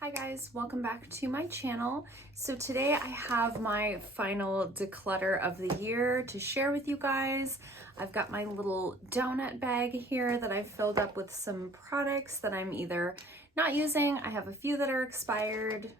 Hi guys, welcome back to my channel. So today I have my final declutter of the year to share with you guys. I've got my little donut bag here that I've filled up with some products that I'm either not using. I have a few that are expired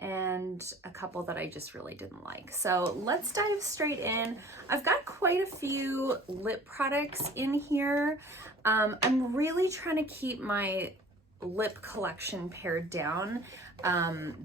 and a couple that I just really didn't like. So let's dive straight in. I've got quite a few lip products in here. I'm really trying to keep my lip collection pared down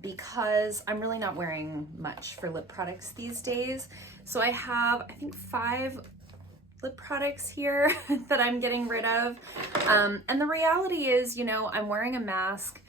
because I'm really not wearing much for lip products these days. So I have, I think, 5 lip products here that I'm getting rid of. And the reality is, you know, I'm wearing a mask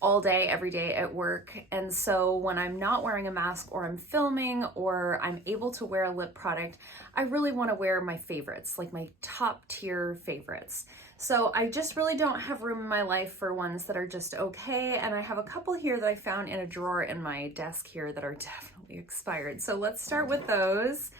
all day, every day at work. And so when I'm not wearing a mask or I'm filming or I'm able to wear a lip product, I really want to wear my favorites, like my top tier favorites. So I just really don't have room in my life for ones that are just okay. And I have a couple here that I found in a drawer in my desk here that are definitely expired. So let's start with those.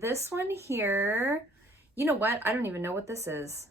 This one here, you know what? I don't even know what this is.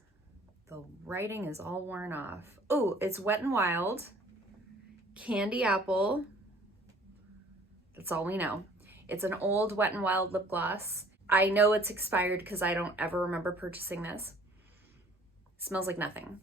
The writing is all worn off. Oh, it's Wet n Wild, Candy Apple. That's all we know. It's an old Wet n Wild lip gloss. I know it's expired because I don't ever remember purchasing this. It smells like nothing.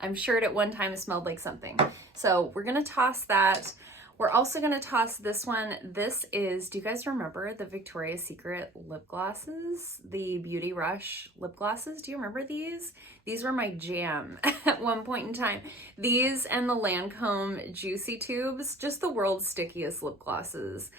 I'm sure it at one time smelled like something. So we're gonna toss that. We're also gonna toss this one. This is, do you guys remember the Victoria's Secret lip glosses? The Beauty Rush lip glosses, do you remember these? These were my jam at one point in time. These and the Lancome Juicy Tubes, just the world's stickiest lip glosses.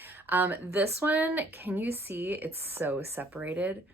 This one, can you see, it's so separated.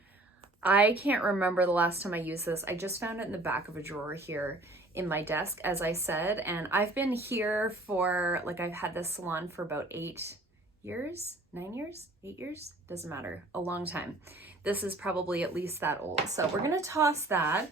I can't remember the last time I used this. I just found it in the back of a drawer here in my desk, as I said, and I've been here for, like, I've had this salon for about 8 years, 9 years, 8 years, doesn't matter, a long time. This is probably at least that old. So we're gonna toss that.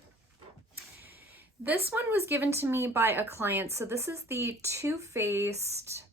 This one was given to me by a client. So this is the Too Faced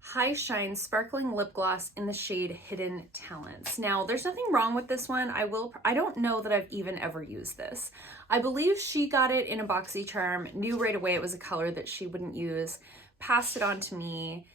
High Shine Sparkling Lip Gloss in the shade Hidden Talents. Now, there's nothing wrong with this one. I don't know that I've even ever used this. I believe she got it in a BoxyCharm, knew right away it was a color that she wouldn't use, passed it on to me.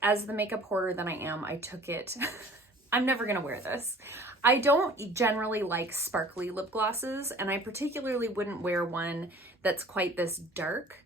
As the makeup hoarder that I am, I took it. I'm never gonna wear this. I don't generally like sparkly lip glosses, and I particularly wouldn't wear one that's quite this dark.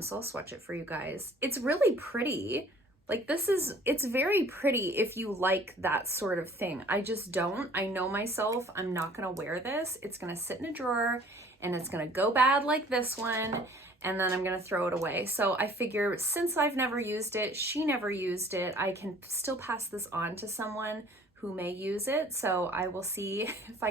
So I'll swatch it for you guys. It's really pretty. Like, it's very pretty if you like that sort of thing. I just don't. I know myself. I'm not gonna wear this. It's gonna sit in a drawer and it's gonna go bad like this one, and then I'm gonna throw it away. So I figure, since I've never used it, she never used it, I can still pass this on to someone who may use it. So I will see if I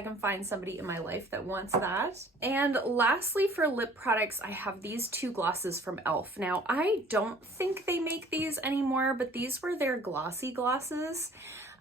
can find somebody in my life that wants that. And lastly, for lip products, I have these 2 glosses from e.l.f. Now, I don't think they make these anymore, but these were their glossy glosses.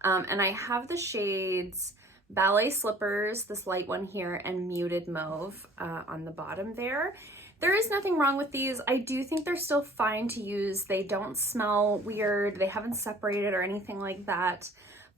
And I have the shades Ballet Slippers, this light one here, and Muted Mauve on the bottom there. There is nothing wrong with these. I do think they're still fine to use. They don't smell weird. They haven't separated or anything like that.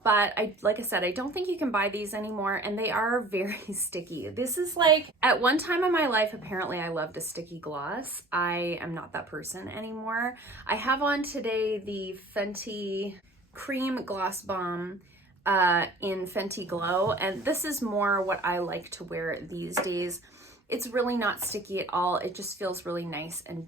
But like I said, I don't think you can buy these anymore, and they are very sticky. This is like, at one time in my life, apparently I loved a sticky gloss. I am not that person anymore. I have on today the Fenty Cream Gloss Bomb in Fenty Glow, and this is more what I like to wear these days. It's really not sticky at all. It just feels really nice and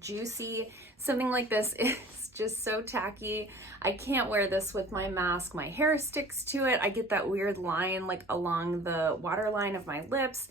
juicy. Something like this is just so tacky. I can't wear this with my mask. My hair sticks to it. I get that weird line like along the waterline of my lips.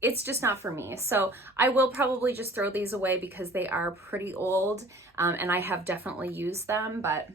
It's just not for me. So I will probably just throw these away because they are pretty old, and I have definitely used them, but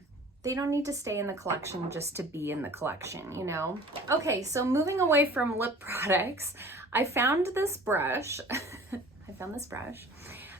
they don't need to stay in the collection just to be in the collection, you know? Okay, so moving away from lip products, I found this brush.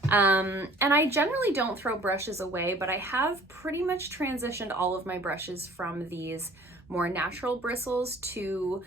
And I generally don't throw brushes away, but I have pretty much transitioned all of my brushes from these more natural bristles to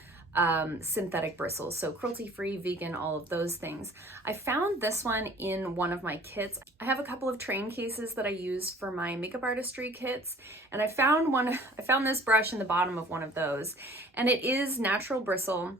synthetic bristles, so cruelty-free, vegan, all of those things. I found this one in one of my kits. I have a couple of train cases that I use for my makeup artistry kits, and I found this brush in the bottom of one of those, and it is natural bristle.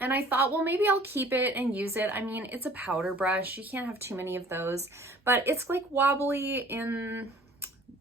And I thought, well, maybe I'll keep it and use it. I mean, it's a powder brush. You can't have too many of those, but it's like wobbly in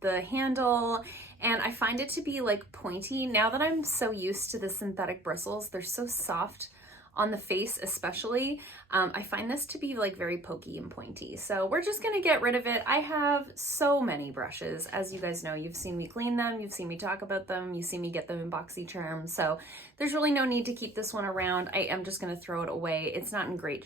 the handle, and I find it to be like pointy. Now that I'm so used to the synthetic bristles, they're so soft on the face especially. I find this to be like very pokey and pointy. So we're just gonna get rid of it. I have so many brushes. As you guys know, you've seen me clean them, you've seen me talk about them, you've seen me get them in BoxyCharm. So there's really no need to keep this one around. I am just gonna throw it away. It's not in great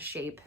shape,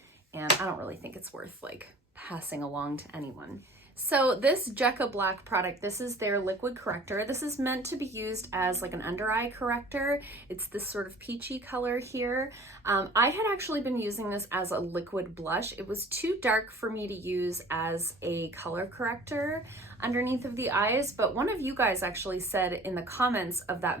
and I don't really think it's worth like passing along to anyone. So this Jekka Black product, this is their liquid corrector. This is meant to be used as like an under eye corrector. It's this sort of peachy color here. I had actually been using this as a liquid blush. It was too dark for me to use as a color corrector underneath of the eyes, but one of you guys actually said in the comments of that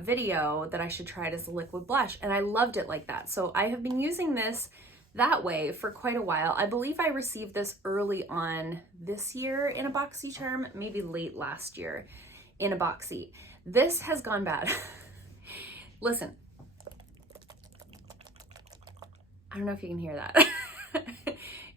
video that I should try it as a liquid blush, and I loved it like that. So I have been using this that way for quite a while. I believe I received this early on this year in a BoxyCharm, maybe late last year in a Boxy. This has gone bad. Listen, I don't know if you can hear that.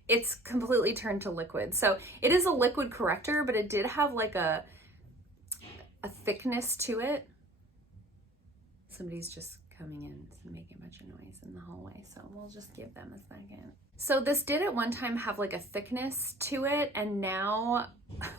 It's completely turned to liquid. So it is a liquid corrector, but it did have like a thickness to it. Somebody's just coming in and making a bunch of noise in the hallway, so we'll just give them a second. So this did at one time have like a thickness to it, and now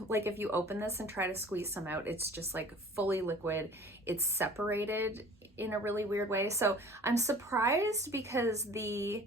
like if you open this and try to squeeze some out, it's just like fully liquid. It's separated in a really weird way. So I'm surprised because the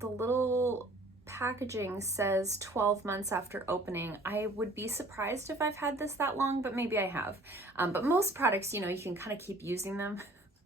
little packaging says 12 months after opening. I would be surprised if I've had this that long, but maybe I have. But most products, you know, you can kind of keep using them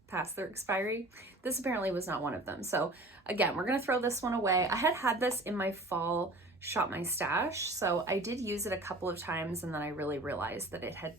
past their expiry. This apparently was not one of them. So again, we're gonna throw this one away. I had this in my fall Shop My Stash, so I did use it a couple of times, and then I really realized that it had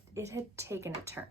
taken a turn.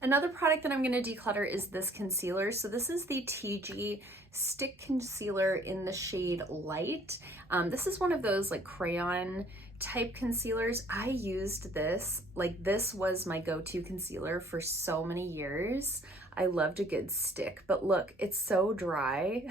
Another product that I'm gonna declutter is this concealer. So this is the TG Stick Concealer in the shade Light. This is one of those like crayon type concealers. I used this, like this was my go-to concealer for so many years. I loved a good stick, but look, it's so dry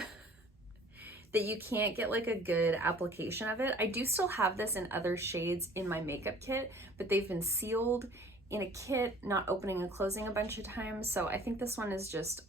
that you can't get like a good application of it. I do still have this in other shades in my makeup kit, but they've been sealed in a kit, not opening and closing a bunch of times. So I think this one is just,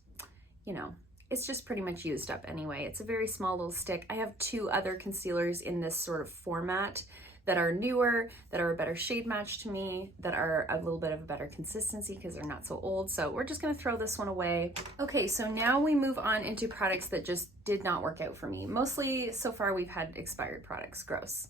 you know, it's just pretty much used up anyway. It's a very small little stick. I have two other concealers in this sort of format that are newer, that are a better shade match to me, that are a little bit of a better consistency because they're not so old. So we're just gonna throw this one away. Okay, so now we move on into products that just did not work out for me. Mostly so far we've had expired products, gross.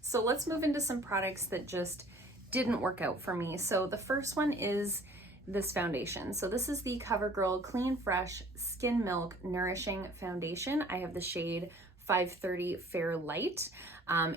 So let's move into some products that just didn't work out for me. So the first one is this foundation. So this is the CoverGirl Clean Fresh Skin Milk Nourishing Foundation. I have the shade 530 Fair Light.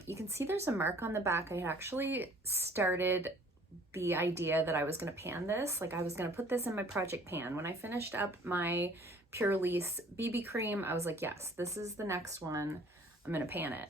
You can see there's a mark on the back. I actually started the idea that I was gonna pan this, like I was gonna put this in my project pan. When I finished up my Pure Release BB cream, I was like, yes, this is the next one, I'm gonna pan it.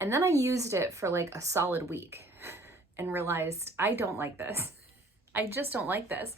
And then I used it for like a solid week and realized I don't like this. I just don't like this.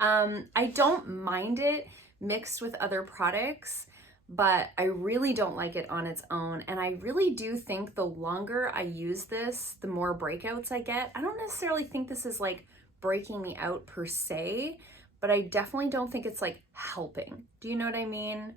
I don't mind it mixed with other products, but I really don't like it on its own. And I really do think the longer I use this, the more breakouts I get. I don't necessarily think this is like breaking me out per se, but I definitely don't think it's like helping. Do you know what I mean?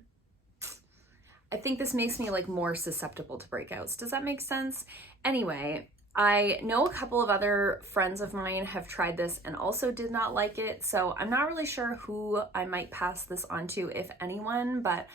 I think this makes me like more susceptible to breakouts. Does that make sense? Anyway, I know a couple of other friends of mine have tried this and also did not like it. So I'm not really sure who I might pass this on to, if anyone, but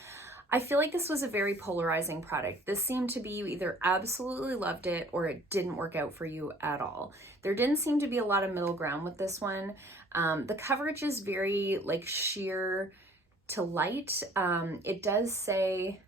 I feel like this was a very polarizing product. This seemed to be you either absolutely loved it or it didn't work out for you at all. There didn't seem to be a lot of middle ground with this one. The coverage is very like sheer to light. It does say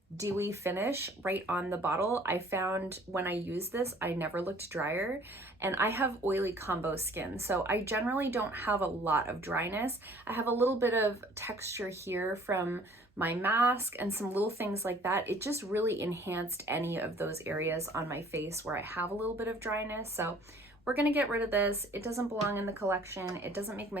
dewy finish right on the bottle. I found when I used this, I never looked drier, and I have oily combo skin, so I generally don't have a lot of dryness. I have a little bit of texture here from my mask and some little things like that. It just really enhanced any of those areas on my face where I have a little bit of dryness. So we're gonna get rid of this. It doesn't belong in the collection. It doesn't make my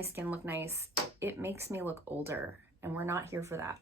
skin look nice. It makes me look older, and we're not here for that.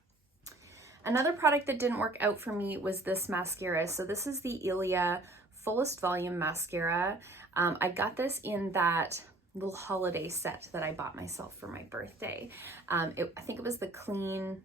Another product that didn't work out for me was this mascara. So this is the Ilia Fullest Volume Mascara. I got this in that little holiday set that I bought myself for my birthday. I think it was the clean,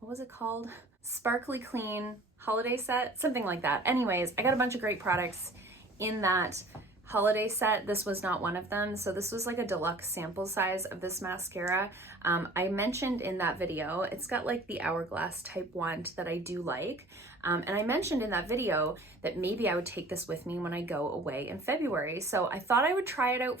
what was it called? Sparkly Clean holiday set, something like that. Anyways, I got a bunch of great products in that holiday set. This was not one of them. So this was like a deluxe sample size of this mascara. I mentioned in that video, it's got like the hourglass type wand that I do like. And I mentioned in that video that maybe I would take this with me when I go away in February. So I thought I would try it out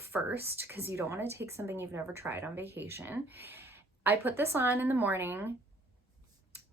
first because you don't want to take something you've never tried on vacation. I put this on in the morning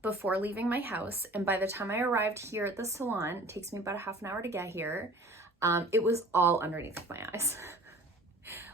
before leaving my house. And by the time I arrived here at the salon, it takes me about a half an hour to get here. It was all underneath my eyes,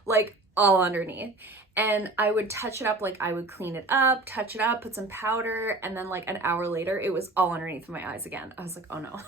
like all underneath. And I would touch it up, like I would clean it up, touch it up, put some powder, and then like an hour later, it was all underneath my eyes again. I was like, oh no,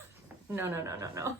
no.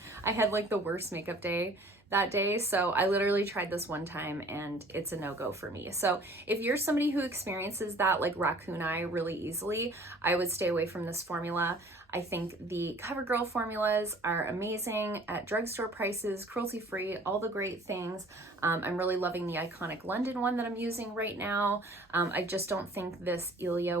I had like the worst makeup day that day. So I literally tried this one time and it's a no-go for me. So if you're somebody who experiences that like raccoon eye really easily, I would stay away from this formula. I think the CoverGirl formulas are amazing at drugstore prices, cruelty-free, all the great things. I'm really loving the Iconic London one that I'm using right now. I just don't think this Ilia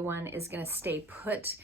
one is gonna stay put.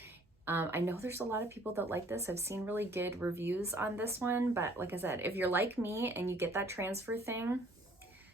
I know there's a lot of people that like this. I've seen really good reviews on this one, but like I said, if you're like me and you get that transfer thing,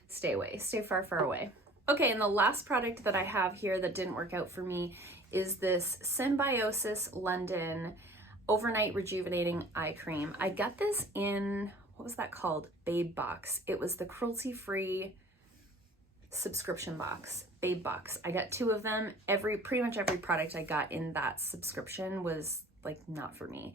stay away, stay far, far away. Okay, and the last product that I have here that didn't work out for me is this Symbiosis London Overnight Rejuvenating Eye Cream. I got this in, what was that called? Babe Box. It was the cruelty-free subscription box, Babe Box. I got 2 of them. Pretty much every product I got in that subscription was like not for me.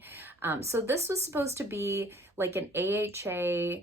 So this was supposed to be like an AHA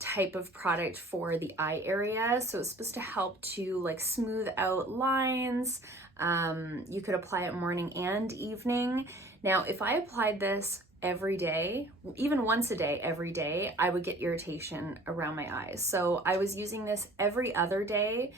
type of product for the eye area. So it's supposed to help to like smooth out lines. You could apply it morning and evening. Now, if I applied this every day, even once a day, every day, I would get irritation around my eyes. So I was using this every other day.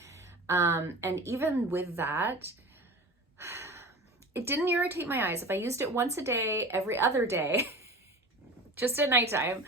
And even with that, it didn't irritate my eyes. If I used it once a day, every other day, just at nighttime,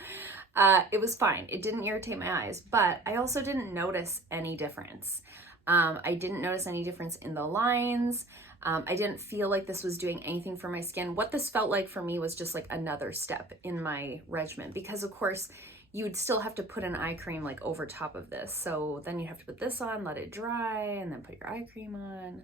it was fine. It didn't irritate my eyes, but I also didn't notice any difference. I didn't notice any difference in the lines. I didn't feel like this was doing anything for my skin. What this felt like for me was just like another step in my regimen, because of course you would still have to put an eye cream like over top of this. So then you have to put this on, let it dry, and then put your eye cream on.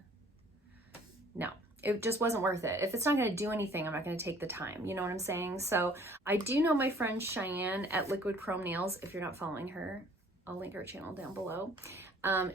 No, it just wasn't worth it. If it's not going to do anything, I'm not going to take the time. You know what I'm saying? So I do know my friend Cheyenne at Liquid Chrome Nails. If you're not following her, I'll link her channel down below.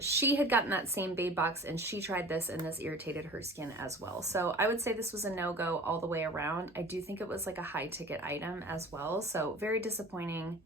She had gotten that same Babe Box and she tried this and this irritated her skin as well. So I would say this was a no-go all the way around. I do think it was like a high ticket item as well. So very disappointing.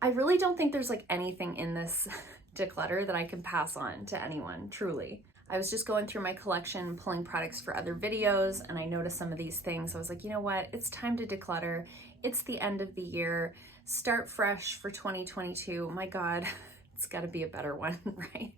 I really don't think there's like anything in this declutter that I can pass on to anyone, truly. I was just going through my collection, pulling products for other videos, and I noticed some of these things. I was like, you know what? It's time to declutter. It's the end of the year. Start fresh for 2022. My God. It's got to be a better one, right?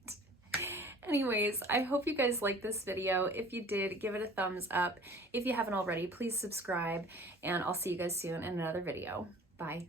Anyways, I hope you guys liked this video. If you did, give it a thumbs up. If you haven't already, please subscribe, and I'll see you guys soon in another video. Bye.